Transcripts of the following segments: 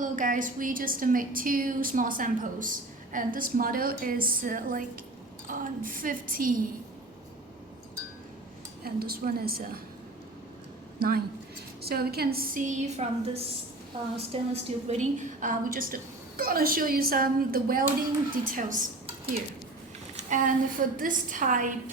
Hello guys, we just made two small samples and this model is like on 50 and this one is 9. So you can see from this stainless steel grating, we just gonna show you the welding details here. And for this type,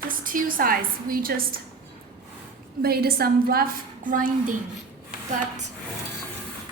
this two sides, we just made some rough grinding, but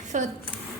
for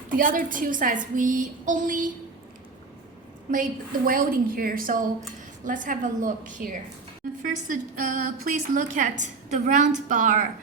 the other two sides, we only made the welding here. So let's have a look here. First, please look at the round bar.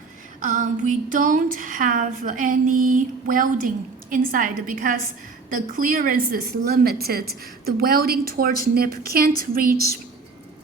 We don't have any welding inside because the clearance is limited. The welding torch nip can't reach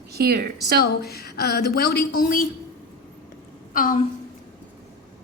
here. So the welding only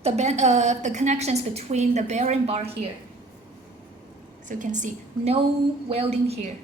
the connections between the bearing bar here. So you can see no welding here.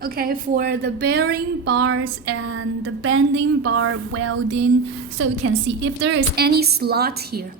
Okay, for the bearing bars and the bending bar welding, so you can see if there is any slot here,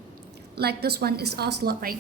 like this one is all slot, right?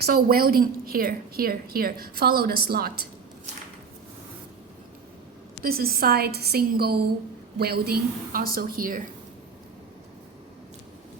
So welding here, here, here, follow the slot. This is side single welding, also here.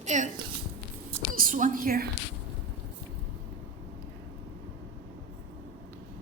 And this one here.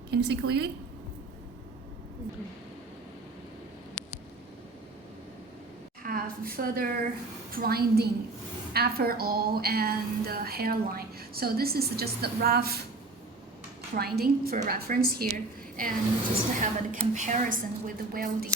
Can you see clearly? Have further grinding after all and hairline. So this is just the rough grinding for reference here, and just to have a comparison with the welding.